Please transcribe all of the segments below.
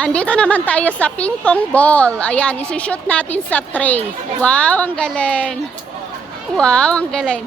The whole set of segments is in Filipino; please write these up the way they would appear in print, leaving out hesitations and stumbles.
Andito naman tayo sa ping pong ball. Ayan, isushoot natin sa tray. Wow, ang galing. Wow, ang galing.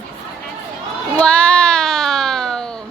Wow!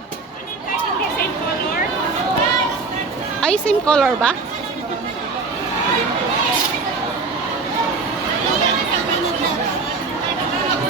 Ay, same color ba?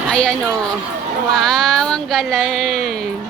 Ayan o. Wow, ang galing.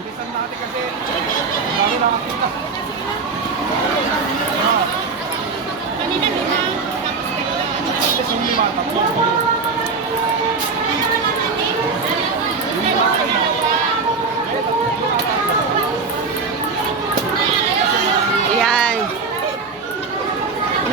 Ayan.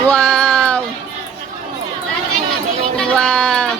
Wow. Wow.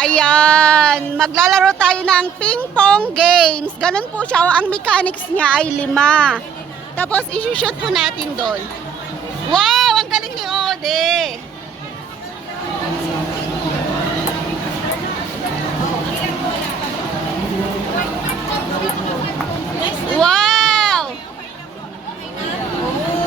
Ayan, maglalaro tayo ng ping pong games. Ganun po siya, ang mechanics niya ay 5. Tapos isushoot po natin doon. Wow, ang galing ni Ode. Wow!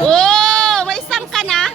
Oh, may isang ka na?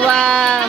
Wow.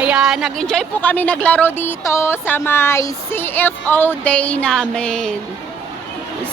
Ayan, nag-enjoy po kami naglaro dito sa may CFO day namin.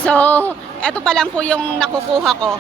So, eto pa lang po yung nakukuha ko.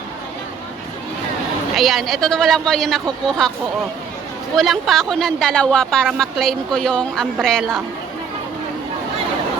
Ayan, eto pa lang po yung nakukuha ko. Oh. Kulang pa ako ng 2 para maklaim ko yung umbrella.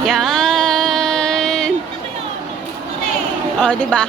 Yan. Oh, di ba?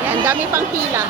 Yan, dami pang pila.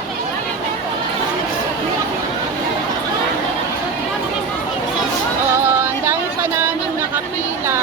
Oh, ang dami pa namin nakapila.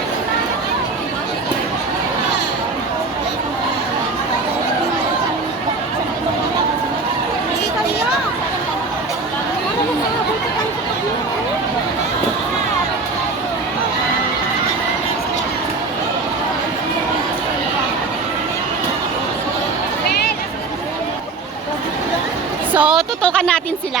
So, tutukan natin sila.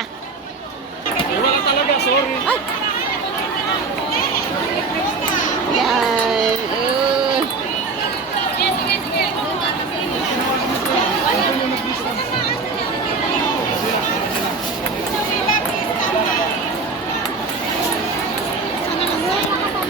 Wala talaga, sorry. Ay! Yan.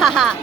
Haha.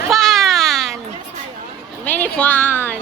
Fun! Many fun!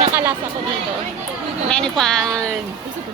Nakalas ako dito. Many fun!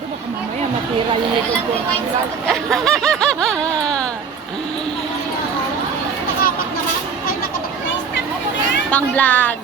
Baka mamaya matira yung likod ko. Pang vlog.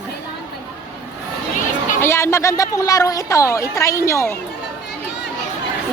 Ayan, maganda pong laro ito. I-try nyo.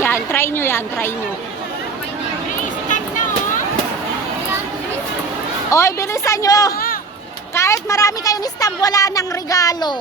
Yan, try nyo yan. Try nyo. Oy, bilisan nyo. Kahit marami kayong stamp, wala nang regalo.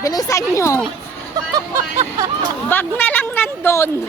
Bilisan nyo. Bag na lang nandun.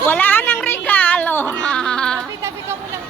Wala nang regalo. Tabi ka mo lang.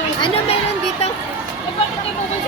Ano meron dito? Bakit kayo mo sa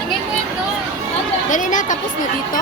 tingin mo yun doon? Dali na, tapos na dito?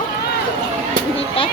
Hindi pa.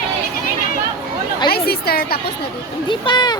Hi, sister. Tapos na dito. Hindi pa.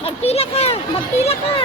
Magpila ka. Magpila ka.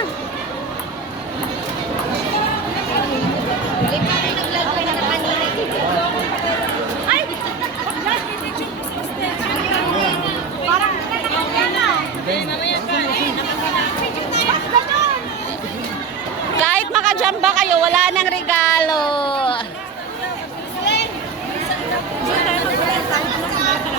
Ay! Parang kahit makajamba kayo, wala nang regalo.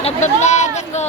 Nagbablog ako.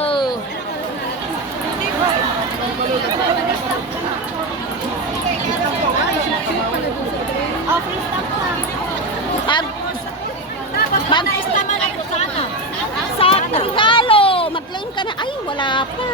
Sa regalo, mag-claim ka na. Ay, wala pa.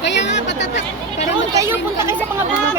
Kaya nga, patatak. Pero Doon kayo, punta kayo sa mga bahay.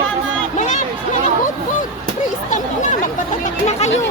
Mga good. Free stamp na. Magpatatak na kayo.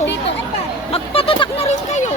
Magpatatak na rin kayo.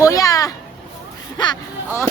Kuya. Ha, oh.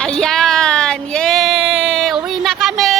Ayan, yay! Uwi na kami!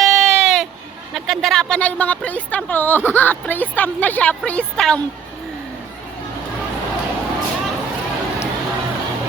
Nagkandara pa na yung mga free stamp, oh. Free stamp na siya, free stamp.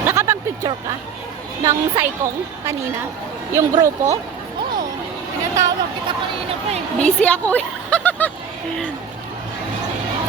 Nakapag-picture ka ng Saikong kanina? Yung grupo? Oo. Pinatawag kita kanina pa eh. Busy ako eh.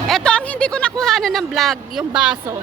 Ito ang hindi ko nakuhanan ng vlog, yung baso.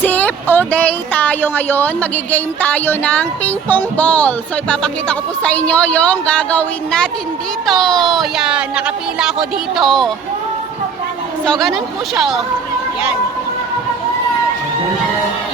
Sip o day tayo ngayon. Magigame tayo ng ping pong ball. So ipapakita ko po sa inyo yung gagawin natin dito. Yan, nakapila ako dito. So ganun po siya, oh. Yan.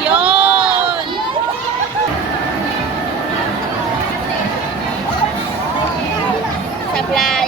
Yun. Supply.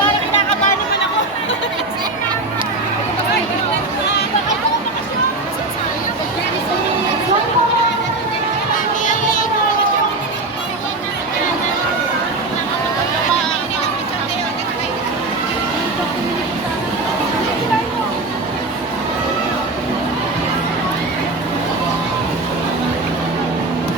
Parang kinakabahan naman ako.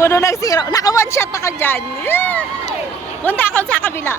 Puno ng zero. Naka one shot na ka dyan. Yeah. Punta ako sa kabila.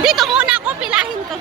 Dito muna ako, pilahin ko.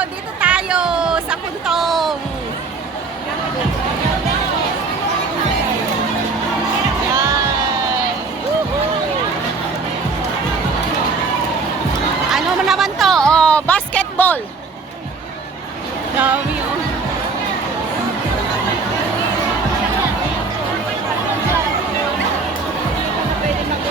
Dito tayo sa puntong. Yan. ito, oh, basketball. Dami, oh.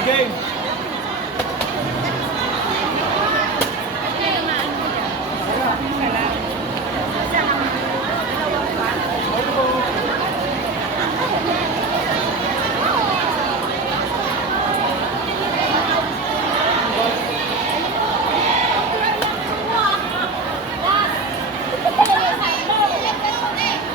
Okay, game.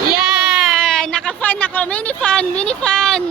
Yan, naka-fun ako. Mini fun, mini fun.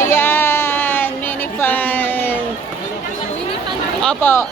Ayan, mini fun. Opo.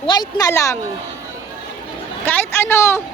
White na lang. Kahit ano.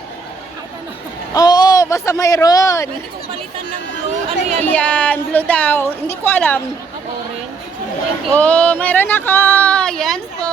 Oo, basta mayroon. Kung palitan ng blue, ano yan? Yan, blue daw. Hindi ko alam. Orange. Oh, mayroon ako. Yan po.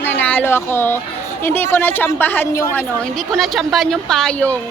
Nanalo ako. Hindi ko na tsambahan yung ano, hindi ko na tsambahan yung payong.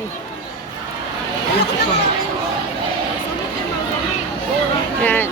Yan.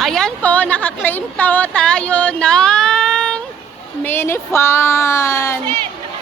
Ayan po, naka-claim tayo ng mini fun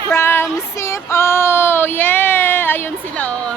from Sip. Oh, yeah. Ayun sila, oh.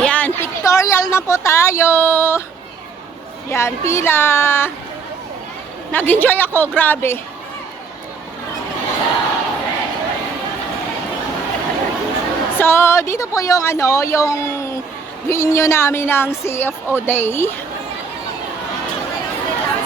Yan, pictorial na po tayo. Yan, pila. Nag-enjoy ako, grabe. So, dito po yung ano, yung venue namin ng CFO Day.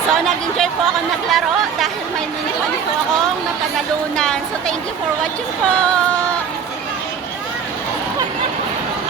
So, nag-enjoy po ako naglaro dahil may minipan po akong napanalunan. So, thank you for watching po.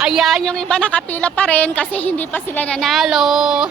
Ayan, yung iba nakapila pa rin kasi hindi pa sila nanalo.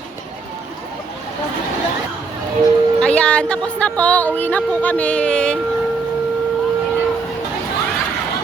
Ayan, tapos na po. Uwi na po kami.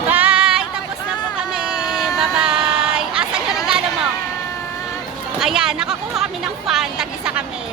Bye! Tapos na po kami. Bye-bye. Asan yung regalo mo? Ayan, nakakuha kami ng fan. Tag-isa kami.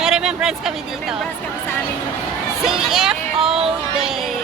May remembrance kami dito. Remembrance kami sa amin. CFO Day.